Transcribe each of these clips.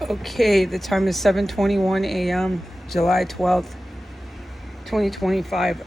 Okay, the time is 7:21 a.m., July 12th, 2025.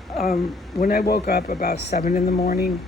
When I woke up about 7 in the morning,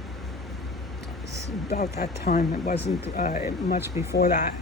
it's about that time. It wasn't much before that.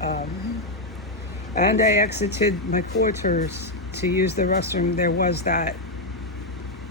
And I exited my quarters to use the restroom. There was that,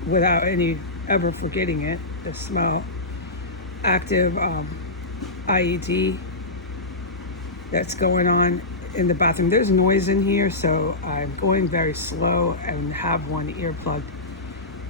without any ever forgetting it, the smell, active IED that's going on in the bathroom. There's noise in here, so I'm going very slow and have one ear plugged.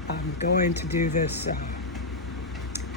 I'm going to do this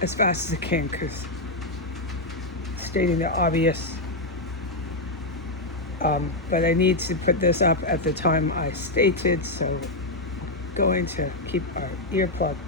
as fast as I can because stating the obvious. But I need to put this up at the time I stated, so I'm going to keep our ear plugged.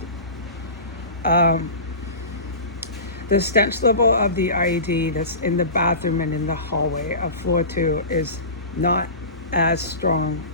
The stench level of the IED that's in the bathroom and in the hallway of floor 2 is not as strong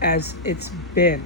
as it's been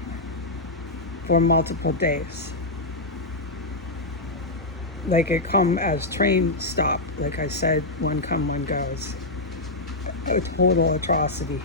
for multiple days. Like it come as train stop, like I said, one come, one goes. A total atrocity.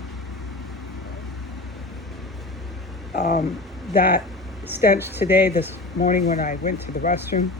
That stench today, this morning when I went to the restroom,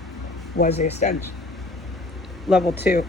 was a stench level 2.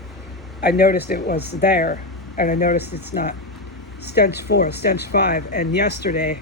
I noticed it was there, and I noticed it's not stench 4, stench 5. And yesterday,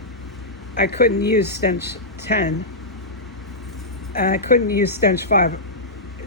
I couldn't use stench 10, and I couldn't use stench 5.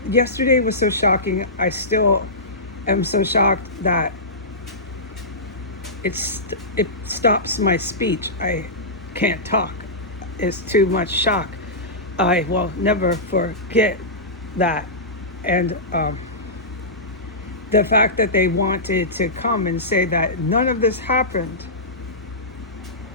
Yesterday was so shocking. I still am so shocked that it stops my speech. I can't talk. It's too much shock. I will never forget that. And the fact that they wanted to come and say that none of this happened,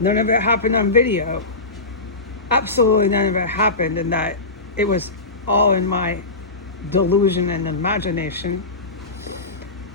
none of it happened on video, absolutely none of it happened, and that it was all in my delusion and imagination,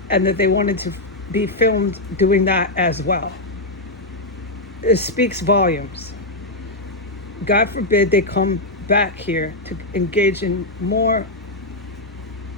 and that they wanted to be filmed doing that as well. It speaks volumes. God forbid they come back here to engage in more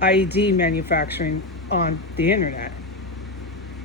IED manufacturing on the internet.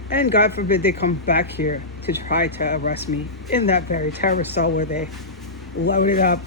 And God forbid they come back here to try to arrest me in that very terror cell where they loaded up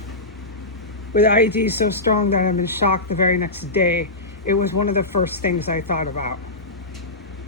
with IED so strong that I'm in shock the very next day. It was one of the first things I thought about.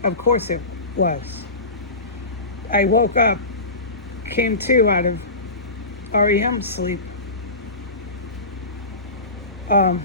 Of course it was. I woke up, came to out of REM sleep. I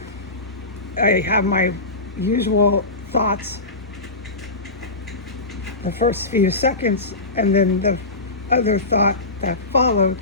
have my usual thoughts the first few seconds, and then the other thought that followed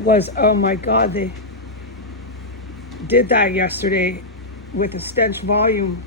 was, oh my God, they did that yesterday with the stench volume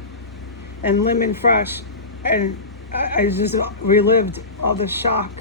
and lemon fresh, and I just relived all the shock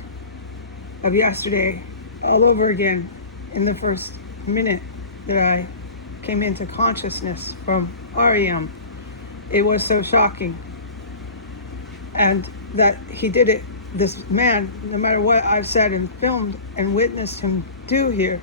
of yesterday all over again in the first minute that I came into consciousness from REM. It was so shocking. And that he did it, this man, no matter what I've said and filmed and witnessed him do here,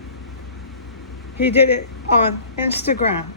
he did it on Instagram.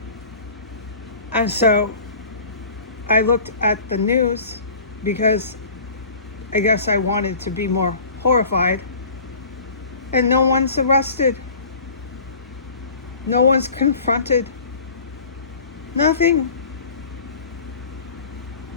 And so I looked at the news because I guess I wanted to be more horrified. And no one's arrested. No one's confronted. Nothing.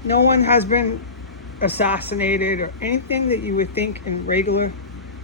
No one has been assassinated or anything that you would think in regular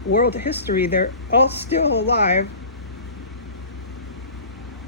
world history. They're all still alive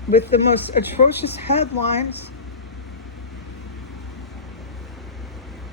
with the most atrocious headlines.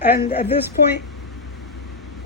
And at this point,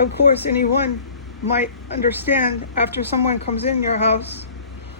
of course, anyone might understand after someone comes in your house,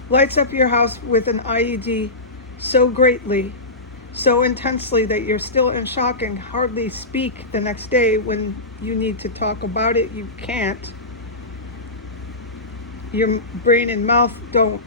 lights up your house with an IED so greatly, so intensely that you're still in shock and hardly speak the next day when you need to talk about it, you can't. Your brain and mouth don't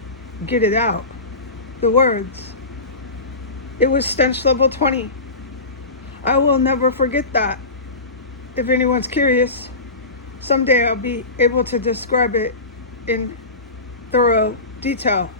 get it out. The words. It was stench level 20. I will never forget that. If anyone's curious, someday I'll be able to describe it in thorough detail.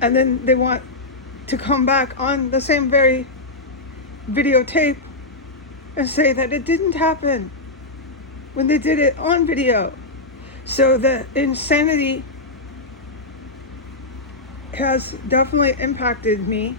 And then they want to come back on the same very videotape and say that it didn't happen when they did it on video. So the insanity has definitely impacted me,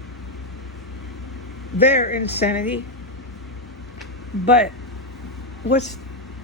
their insanity. But what's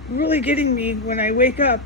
really getting me when I wake up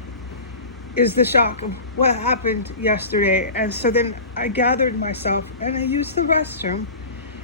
is the shock of what happened yesterday. And so then I gathered myself and I used the restroom,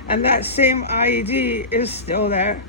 and that same IED is still there.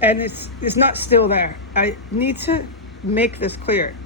And it's not still there. I need to make this clear.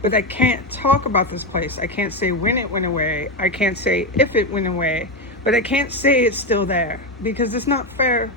But I can't talk about this place. I can't say when it went away. I can't say if it went away. But I can't say it's still there because it's not fair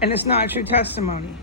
and it's not a true testimony.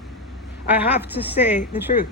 I have to say the truth.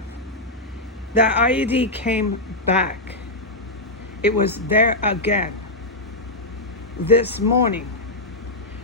That IED came back. It was there again this morning.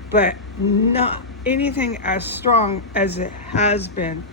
But not anything as strong as it has been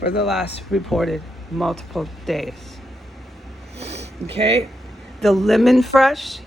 for the last reported multiple days. Okay? The lemon fresh,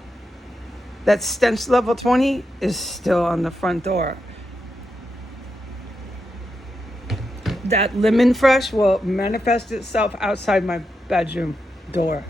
that stench level 20, is still on the front door. That lemon fresh will manifest itself outside my bedroom door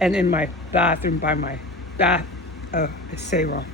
and in my bathroom by my bath. I say wrong.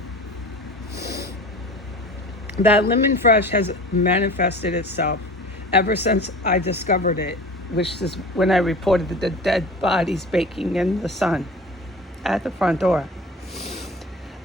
That lemon fresh has manifested itself ever since I discovered it, which is when I reported the dead bodies baking in the sun at the front door.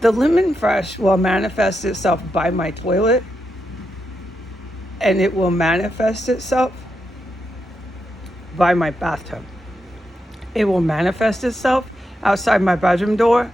The lemon fresh will manifest itself by my toilet, and it will manifest itself by my bathtub. It will manifest itself outside my bedroom door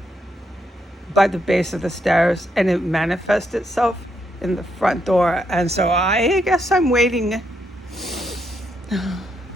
by the base of the stairs, and it manifests itself in the front door. And so I guess I'm waiting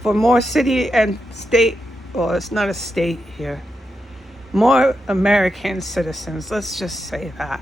for more city and state, well, it's not a state here, more American citizens, let's just say that.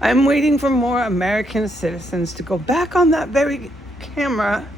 I'm waiting for more American citizens to go back on that very camera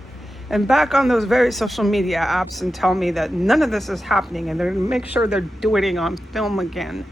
and back on those very social media apps and tell me that none of this is happening, and they're going to make sure they're doing it on film again.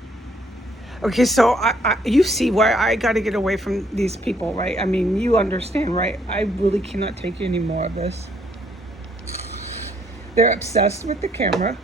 Okay, so you see where I got to get away from these people, right? I mean, you understand, right? I really cannot take any more of this. They're obsessed with the camera.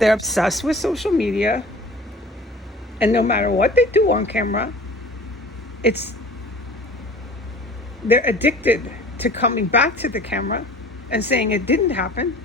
They're obsessed with social media. And no matter what they do on camera, they're addicted to coming back to the camera and saying it didn't happen.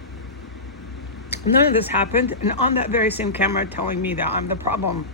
None of this happened. And on that very same camera telling me that I'm the problem.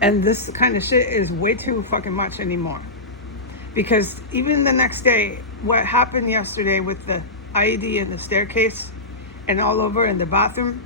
And this kind of shit is way too fucking much anymore. Because even the next day, what happened yesterday with the IED in the staircase and all over in the bathroom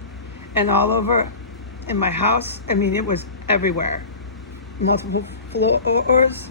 and all over in my house, I mean, it was everywhere. Multiple floors.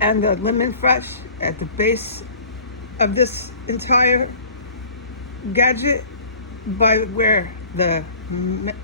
And the lemon fresh at the base of this entire gadget by where the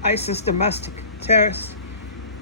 ISIS domestic terrorists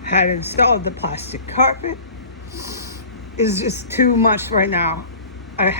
had installed the plastic carpet is just too much right now. I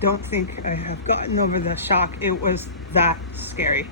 don't think I have gotten over the shock. It was that scary.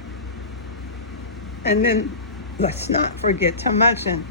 And then let's not forget to mention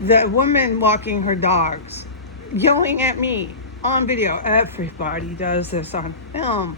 the woman walking her dogs, yelling at me on video. Everybody does this on film.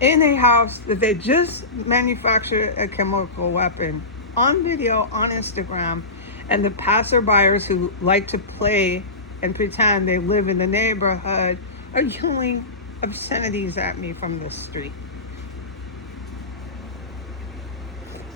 In a house that they just manufactured a chemical weapon, on video, on Instagram, and the passerbyers who like to play and pretend they live in the neighborhood are yelling obscenities at me from the street.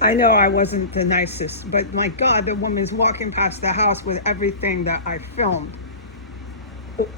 I know I wasn't the nicest, but my God, the woman's walking past the house with everything that I filmed.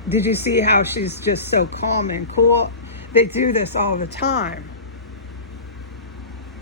Did you see how she's just so calm and cool? They do this all the time.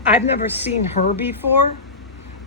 I've never seen her before,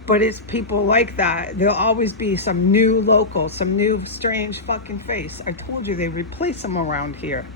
but it's people like that. There'll always be some new local, some new strange fucking face. I told you they replace them around here.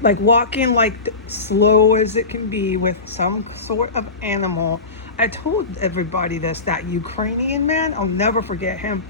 Like walking like slow as it can be with some sort of animal. I told everybody this, that Ukrainian man, I'll never forget him.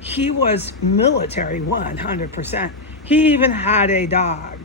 He was military 100%. He even had a dog.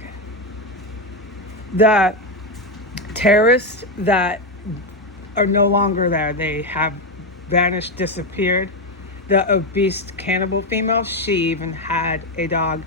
The terrorists that are no longer there, they have vanished, disappeared. the obese cannibal female, she even had a dog.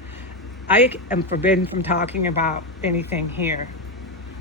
I am forbidden from talking about anything here.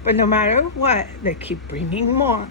But no matter what, they keep bringing more.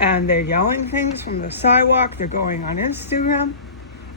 And they're yelling things from the sidewalk. They're going on Instagram.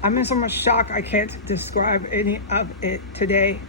I'm in so much shock I can't describe any of it today.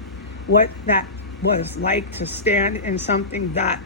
What that was like to stand in something that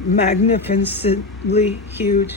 magnificently huge.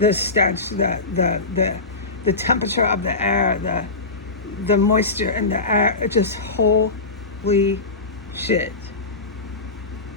The stench, the temperature of the air, the moisture in the air, it just holy shit.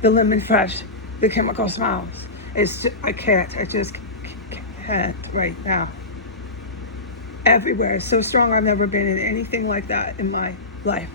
The lemon fresh, the chemical smells. It's just, I just can't right now. Everywhere, it's so strong. I've never been in anything like that in my life.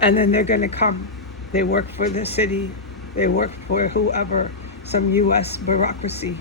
And then they're gonna come, they work for the city, they work for whoever, some US bureaucracy.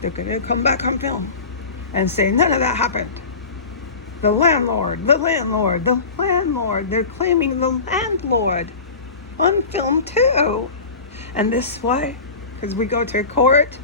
They're gonna come back on film and say none of that happened. The landlord, they're claiming the landlord on film too. And this way, because we go to court,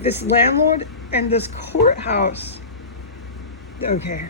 this landlord and this courthouse. Okay,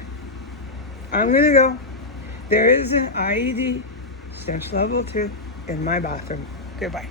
I'm gonna go. There is an IED, stench level 2, in my bathroom. Goodbye.